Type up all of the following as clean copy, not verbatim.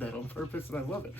that on purpose, and I love it.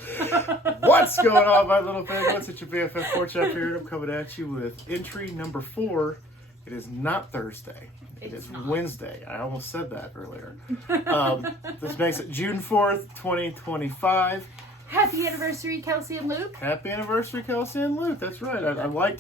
What's going on, my little penguins? It's your BFF Porch Chop here, and I'm coming at you with entry number 4. It is not Thursday. It is Wednesday. I almost said that earlier. This makes it June 4th, 2025. Happy anniversary, Kelsey and Luke. Happy anniversary, Kelsey and Luke. That's right. I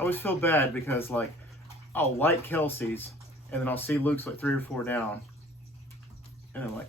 always feel bad because, like, I'll like Kelsey's, and then I'll see Luke's like 3 or 4 down, and I'm like,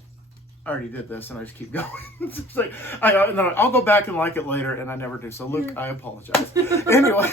I already did this, and I just keep going. It's like, and then I'll go back and like it later, and I never do. So, Luke, I apologize. Anyway,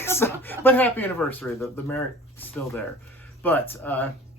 but happy anniversary. The merit's still there. But,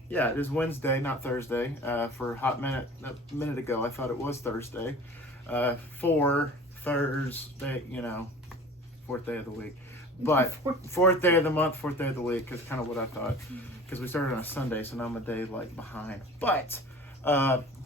yeah, it is Wednesday, not Thursday. For a minute ago, I thought it was Thursday. For Thursday, fourth day of the week. But fourth day of the month, fourth day of the week is kind of what I thought. Because we started on a Sunday, so now I'm a day behind. But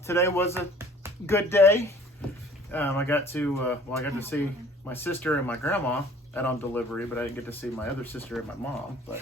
today was a good day. I got to see my sister and my grandma out on delivery, but I didn't get to see my other sister and my mom. But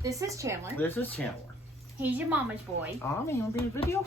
this is Chandler. This is Chandler. He's your mama's boy. Ami, you want to be in the video?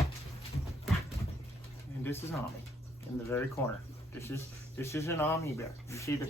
And this is Ami in the very corner. This is an Ami bear. You see the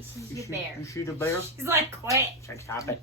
bear. You see the bear? He's like, quit. Stop it.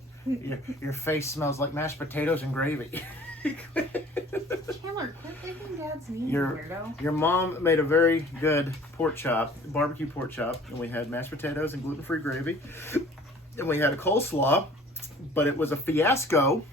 Your face smells like mashed potatoes and gravy. Chandler, quit thinking Dad's mean, weirdo. Your mom made a very good barbecue pork chop, and we had mashed potatoes and gluten-free gravy, and we had a coleslaw, but it was a fiasco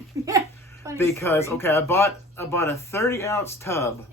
because I bought a 30-ounce tub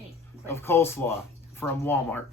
of coleslaw from Walmart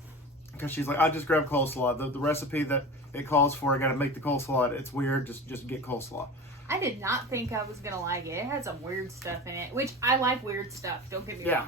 because she's like, I'll just grab coleslaw. The recipe that it calls for, I got to make the coleslaw. It's weird. Just get coleslaw. I did not think I was going to like it. It had some weird stuff in it, which I like weird stuff. Don't get me wrong.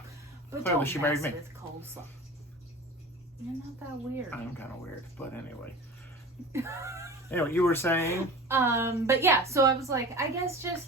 But clearly don't she mess married me. with coleslaw. You're not that weird. I'm kind of weird, but anyway. Anyway, you were saying? But yeah, so I was like, I guess just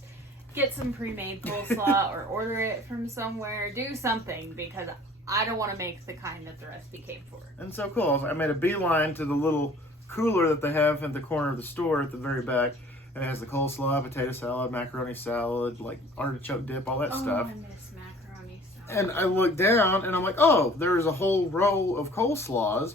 get some pre-made coleslaw or order it from somewhere. Do something because I don't want to make the kind that the recipe came for. And so cool. I made a beeline to the little cooler that they have in the corner of the store at the very back. And it has the coleslaw, potato salad, macaroni salad, like artichoke dip, all that stuff. I miss macaroni salad. And I look down and I'm like, oh, there's a whole row of coleslaws.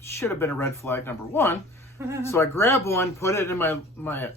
Should have been a red flag number 1. So I grabbed one, put it in my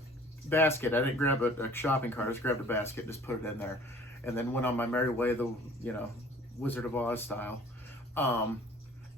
basket. I didn't grab a shopping cart. I just grabbed a basket, just put it in there. And then went on my merry way, the Wizard of Oz style.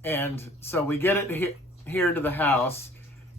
And so we get it here to the house,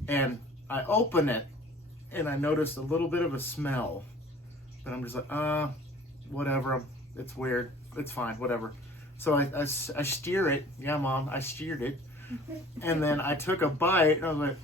and I open it, and I noticed a little bit of a smell. But I'm just like, whatever. It's weird. It's fine, whatever. So I steer it. Yeah, Mom, I steered it. And then I took a bite, and I was like,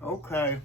okay,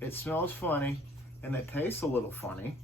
it smells funny, and it tastes a little funny.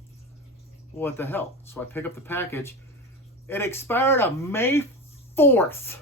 What the hell? So I pick up the package. It expired on May 4th.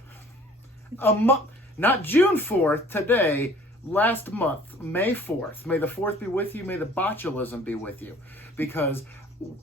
Not June 4th, today. Last month, May 4th. May the 4th be with you. May the botulism be with you. Because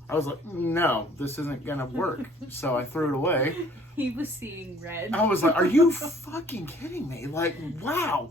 I was like, no, this isn't going to work. So I threw it away. He was seeing red. I was like, are you fucking kidding me? Like, wow.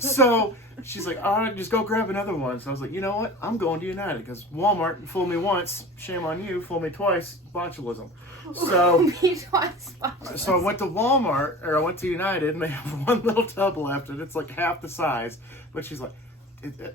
So she's like, all right, just go grab another one. So I was like, you know what? I'm going to United because Walmart fooled me once. Shame on you. Fooled me twice. Botulism. So I went to Walmart, or I went to United, and they have one little tub left, and it's like half the size. But she's like,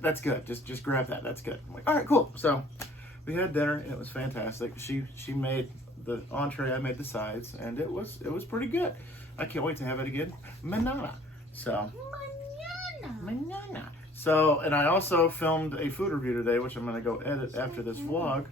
that's good. Just grab that. That's good. I'm like, all right, cool. So we had dinner, and it was fantastic. She made the entree, I made the sides, and it was pretty good. I can't wait to have it again. Manana. So. So, and I also filmed a food review today, which I'm going to go edit after this vlog.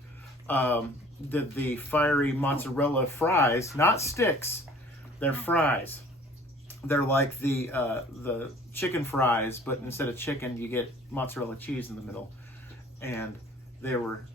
Did the fiery mozzarella fries, not sticks, they're fries. They're like the chicken fries, but instead of chicken, you get mozzarella cheese in the middle. And they were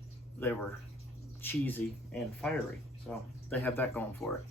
cheesy and fiery. So they had that going for it.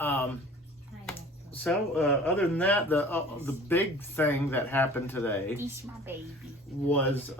Other than that, the big thing that happened today was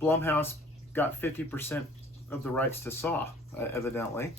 Blumhouse got 50% of the rights to Saw, evidently.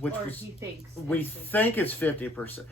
Which or was, he thinks. We think it's 50%.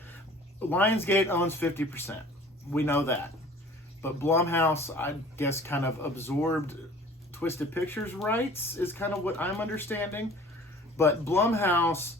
Lionsgate owns 50%. We know that. But Blumhouse, I guess, kind of absorbed Twisted Pictures rights, is kind of what I'm understanding. But Blumhouse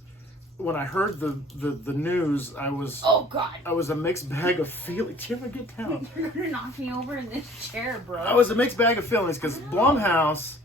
when I heard the news, I was Oh God! I was a mixed bag of feelings. Jim, get down. You're gonna knock me over in this chair, bro. I was a mixed bag of feelings because Blumhouse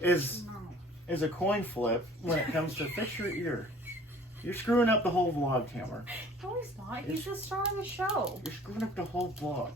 is a coin flip when it comes to fix your ear. You're screwing up the whole vlog, Tamer. No, he's not. He's the star of the show. You're screwing up the whole vlog.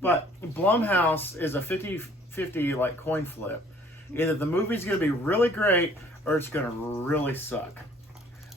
But Blumhouse is a 50-50 like coin flip. Either the movie's going to be really great or it's going to really suck.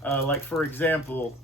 Like for example,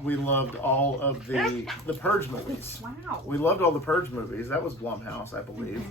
we loved all of the Purge movies. Wow. We loved all the Purge movies. That was Blumhouse, I believe.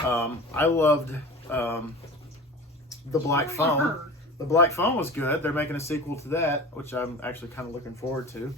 I loved The Black Phone. The Black Phone was good. They're making a sequel to that, which I'm actually kind of looking forward to.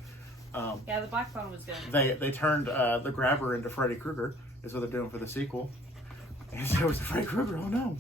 Yeah, The Black Phone was good. They turned the Grabber into Freddy Krueger, is what they're doing for the sequel. And so it was Freddy Krueger, oh no.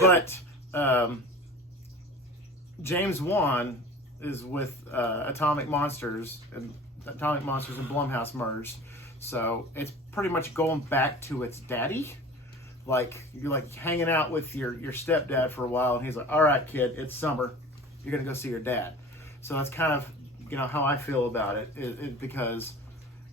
But James Wan is with Atomic Monsters and Blumhouse merged. So it's pretty much going back to its daddy. Like you're like hanging out with your stepdad for a while, and he's like, "All right, kid, it's summer. You're gonna go see your dad." So that's kind of how I feel about it, because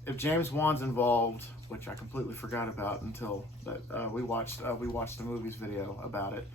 if James Wan's involved, which I completely forgot about until that we watched the movies video about it.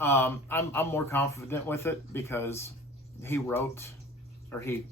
I'm more confident with it because he wrote, or he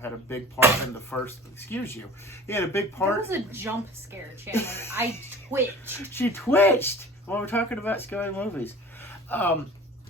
had a big part in the first. Excuse you. He had a big part. That was a jump scare, Chandler. I twitched. She twitched while we're talking about scary movies.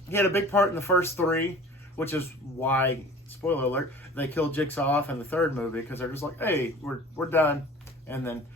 He had a big part in the first three, which is why, spoiler alert, they killed Jigsaw off in the third movie because they're just like, hey, we're done. And then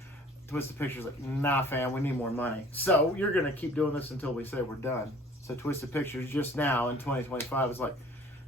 Twisted Pictures like, nah, fam, we need more money. So you're gonna keep doing this until we say we're done. So Twisted Pictures just now in 2025 is like,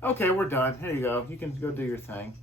okay, we're done. Here you go. You can go do your thing.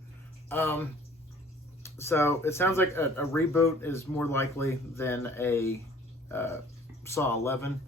So it sounds like a reboot is more likely than a Saw 11,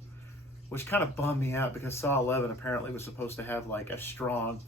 which kind of bummed me out because Saw 11 apparently was supposed to have like a strong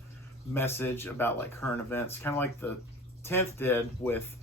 message about like current events, kind of like the 10th did with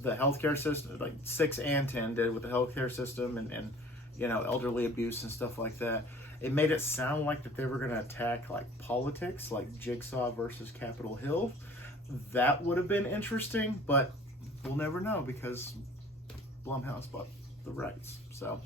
the healthcare system, like 6 and 10 did with the healthcare system and elderly abuse and stuff like that. It made it sound like that they were going to attack like politics, like Jigsaw versus Capitol Hill. That would have been interesting, but we'll never know because Blumhouse bought the rights. So,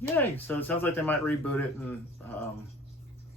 yay! So it sounds like they might reboot it and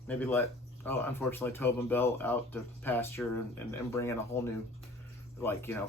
maybe let, unfortunately, Tobin Bell out to pasture and bring in a whole new,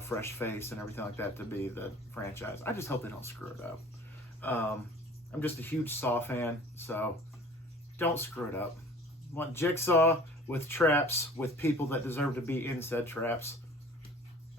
fresh face and everything like that to be the franchise. I just hope they don't screw it up. I'm just a huge Saw fan, so don't screw it up. I want Jigsaw with traps with people that deserve to be in said traps.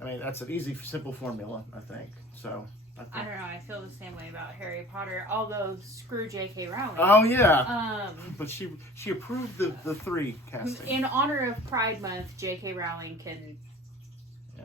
I mean, that's an easy, simple formula, I think. So I don't know. I feel the same way about Harry Potter. Although screw J.K. Rowling. Oh yeah. But she approved the 3 casting. In honor of Pride Month, J.K. Rowling can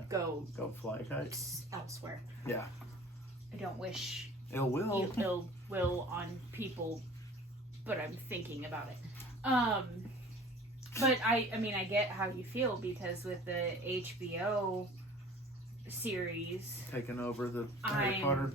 go fly kites elsewhere. Yeah. I don't wish ill will on people, but I'm thinking about it. But I mean, I get how you feel because with the HBO series taking over the Harry Potter.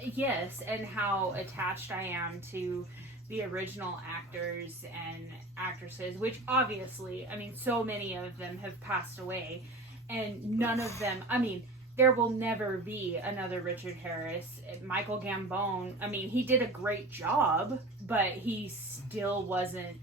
Yes, and how attached I am to the original actors and actresses, which obviously, I mean, so many of them have passed away, and none of them, I mean, there will never be another Richard Harris. Michael Gambon, I mean, he did a great job, but he still wasn't,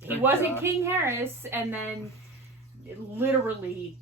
King Harris, and then literally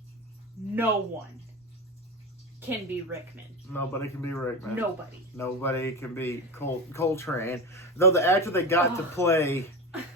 no one can be Rickman. Nobody can be Rickman. Nobody can be Coltrane. Though the actor they got to play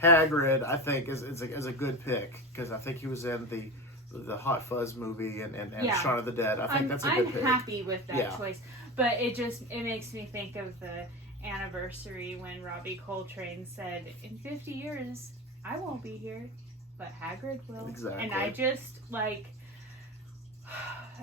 Hagrid, I think, is a good pick because I think he was in the Hot Fuzz movie and Shaun of the Dead. I think that's a good pick. I'm happy with that choice, but it makes me think of the anniversary when Robbie Coltrane said, "In 50 years, I won't be here, but Hagrid will." Exactly. And I just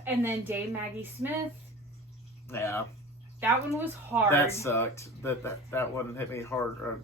and then Dame Maggie Smith. Yeah. That one was hard. That sucked. That one hit me hard.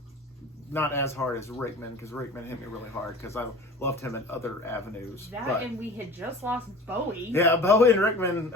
Not as hard as Rickman, because Rickman hit me really hard, because I loved him in other avenues. And we had just lost Bowie. Yeah, Bowie and Rickman,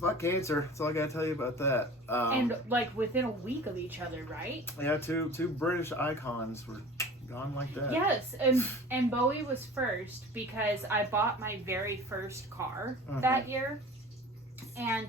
fuck cancer. That's all I gotta tell you about that. And, within a week of each other, right? Yeah, two British icons were Gone like that. Yes, and Bowie was first because I bought my very first car that year, and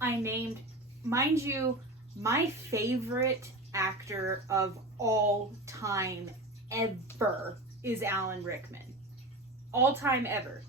I named, mind you, my favorite actor of all time ever is Alan Rickman. All time ever.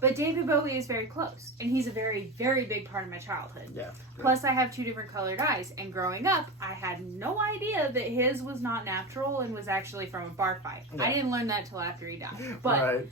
But David Bowie is very close, and he's a very, very big part of my childhood. Yeah. Good. Plus, I have 2 different colored eyes, and growing up, I had no idea that his was not natural and was actually from a bar fight. Yeah. I didn't learn that till after he died. But, right.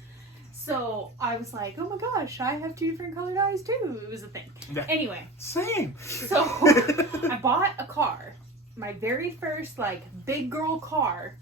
So, I was like, oh my gosh, I have 2 different colored eyes too. It was a thing. Yeah. Anyway. Same. So, I bought a car, my very first, like, big girl car,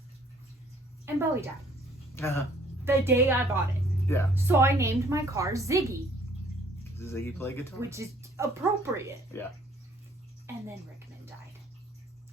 and Bowie died. Uh-huh. The day I bought it. Yeah. So I named my car Ziggy. Does Ziggy play guitar? Which is appropriate. Yeah. And then Rickman died.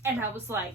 And I was like,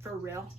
for real?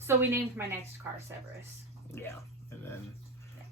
So we named my next car Severus. Yeah. And then...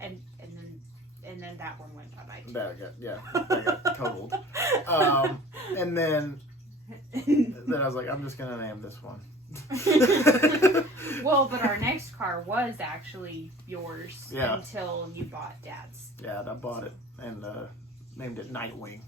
And then that one went bye-bye. That got totaled. And then I was like, I'm just going to name this one. Well, but our next car was actually yours until you bought Dad's. Yeah, I bought it and named it Nightwing.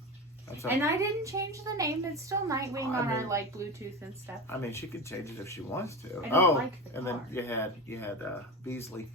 And I didn't change the name. It's still Nightwing on our like Bluetooth and stuff. I mean, she could change it if she wants to. I don't like the car. And then you had Beasley.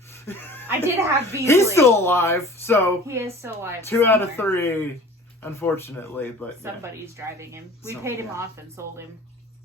I did have Beasley. He's still alive, so he is still alive. 2 out of 3, unfortunately, but somebody's driving him. We paid him off and sold him.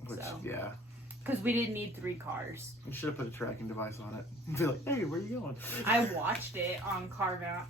Which, so. Yeah. Because we didn't need 3 cars. You should have put a tracking device on it. Be like, hey, where are you going? I watched it on Carvana.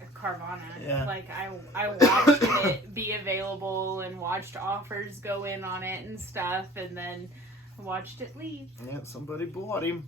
Yeah. Like, I watched it be available and watched offers go in on it and stuff, and then watched it leave. Yeah, somebody bought him.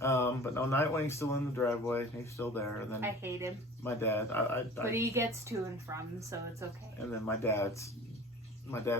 But no, Nightwing's still in the driveway. He's still there. And then I hate him. My dad. But he gets to and from, so it's okay. And then my dad's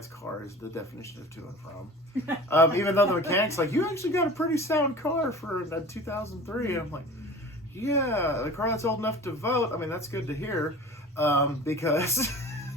car is the definition of to and from. Even though the mechanic's like, you actually got a pretty sound car for a 2003. And I'm like, yeah, the car that's old enough to vote. I mean, that's good to hear. Because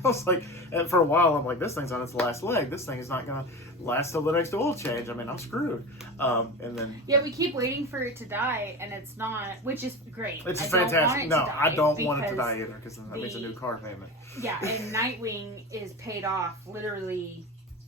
I was like, and for a while, I'm like, this thing's on its last leg. This thing is not going to last till the next oil change. I mean, I'm screwed. And then... Yeah, we keep waiting for it to die, and it's not, which is great. It's fantastic. No, I don't want it to die either, because then that means a new car payment. Yeah, and Nightwing is paid off literally,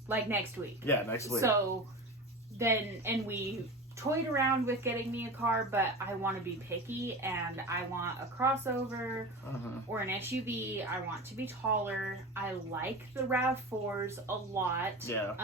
like, next week. Yeah, next week. So, then, and we toyed around with getting me a car, but I want to be picky, and I want a crossover or an SUV. I want to be taller. I like the RAV4s a lot. Yeah.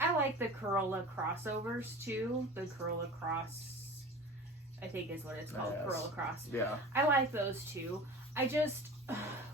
I like the Corolla crossovers too. The Corolla Cross, I think is what it's called. Yes. Corolla Cross. Yeah. I like those too. I just,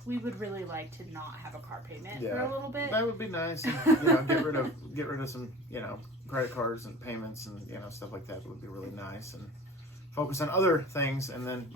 we would really like to not have a car payment for a little bit. That would be nice. And, get rid of some, credit cards and payments and, stuff like that would be really nice. And focus on other things and then,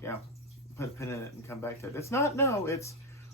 put a pin in it and come back to it. It's not,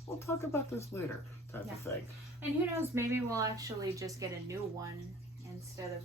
we'll talk about this later type of thing. And who knows, maybe we'll actually just get a new one instead of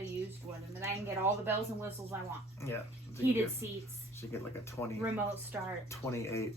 a used one. And then I can get all the bells and whistles I want. Yeah. So heated seats. Should get like a remote start. 28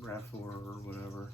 RAV4 or whatever.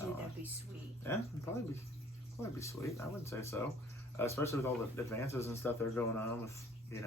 Dude, that'd be sweet. Yeah, it'd probably be sweet. I would say so. Especially with all the advances and stuff that are going on with, it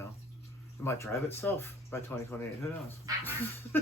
might drive itself by 2028. Who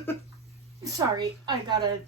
knows? Sorry, I got a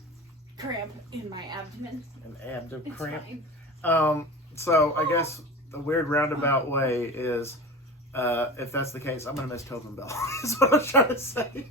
cramp in my abdomen. An abdomen cramp. Fine. So I guess a weird roundabout way is, if that's the case, I'm gonna miss Tobin Bell. Is what I'm trying to say.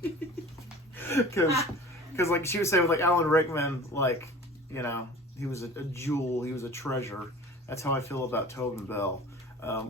Because like she was saying with like Alan Rickman, like he was a jewel, he was a treasure. That's how I feel about Tobin Bell.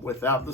Without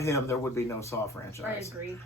him, there would be no Saw franchise. I agree.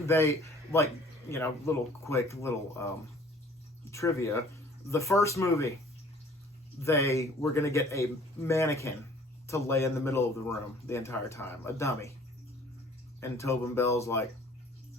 They little trivia. The first movie, they were going to get a mannequin to lay in the middle of the room the entire time, a dummy. And Tobin Bell's like,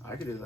I could do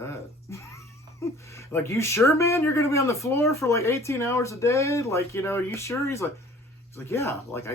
that. Like, you sure, man? You're going to be on the floor for like 18 hours a day? Like, you sure? He's like, yeah, like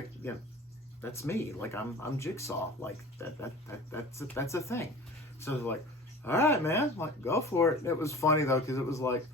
that's me. Like I'm Jigsaw. Like that's a thing. So they're like, all right, man, like go for it. And it was funny though, because it was like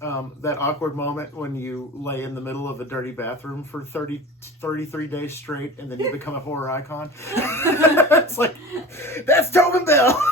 that awkward moment when you lay in the middle of a dirty bathroom for 33 days straight and then you become a horror icon. It's like That's Tobin Bell.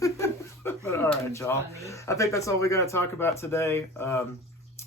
But all right, y'all. Funny. I think that's all we're going to talk about today.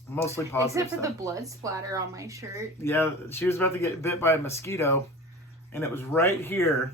Mostly positive Except for stuff. the blood splatter on my shirt. Yeah, she was about to get bit by a mosquito, and it was right here.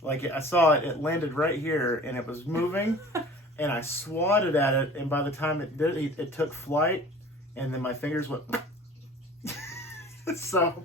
Like, I saw it. It landed right here, and it was moving, and I swatted at it, and by the time it did, it took flight, and then my fingers went... So,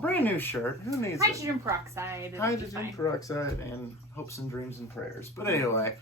brand new shirt. Who needs it? Hydrogen peroxide. Hydrogen peroxide and hopes and dreams and prayers. But anyway,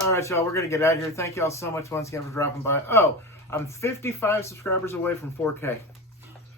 all right, y'all, we're going to get out of here. Thank y'all so much once again for dropping by. Oh, I'm 55 subscribers away from 4K.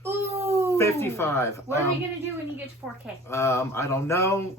Ooh. 55. What are you going to do when you get to 4K? I don't know.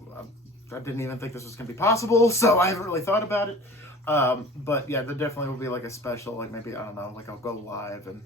I didn't even think this was going to be possible, so I haven't really thought about it. But yeah, there definitely will be like a special, like maybe, I don't know, like I'll go live and,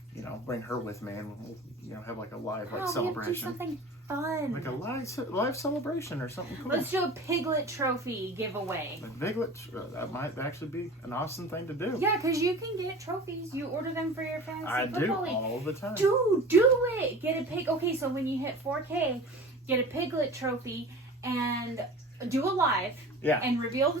you know, bring her with me and we'll, you know, have like a live like celebration. We have to do something fun. Like a live celebration or something cool. Let's do a piglet trophy giveaway. A piglet, that might actually be an awesome thing to do. Yeah, because you can get trophies. You order them for your fantasy I do football league. all the time. Do it. Get a pig. Okay, so when you hit 4K, get a piglet trophy and do a live. Yeah. And reveal the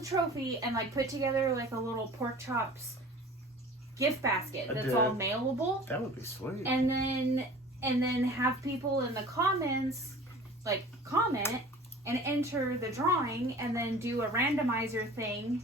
trophy and like put together like a little pork chops gift basket that's all mailable. That would be sweet. And then have people in the comments like comment and enter the drawing and then do a randomizer thing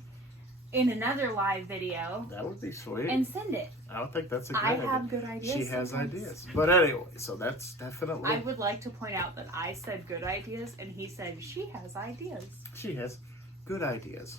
in another live video. That would be sweet. And send it. I don't think that's a good idea. I have good ideas. She has sometimes. ideas. But anyway, so that's definitely... I would like to point out that I said good ideas and he said she has ideas. She has good ideas.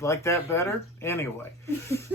Like that better? Anyway.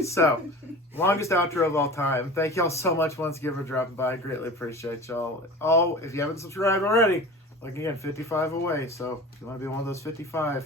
So, longest outro of all time. Thank y'all so much once again for dropping by. I greatly appreciate y'all. Oh, if you haven't subscribed already, like again, 55 away. So, if you want to be one of those 55,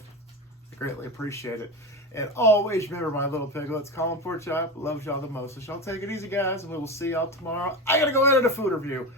I greatly appreciate it. And always remember, my little piglets, Colin Porkchop loves y'all the most. So, y'all take it easy, guys, and we will see y'all tomorrow. I gotta go edit a food review.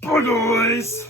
Bye, guys!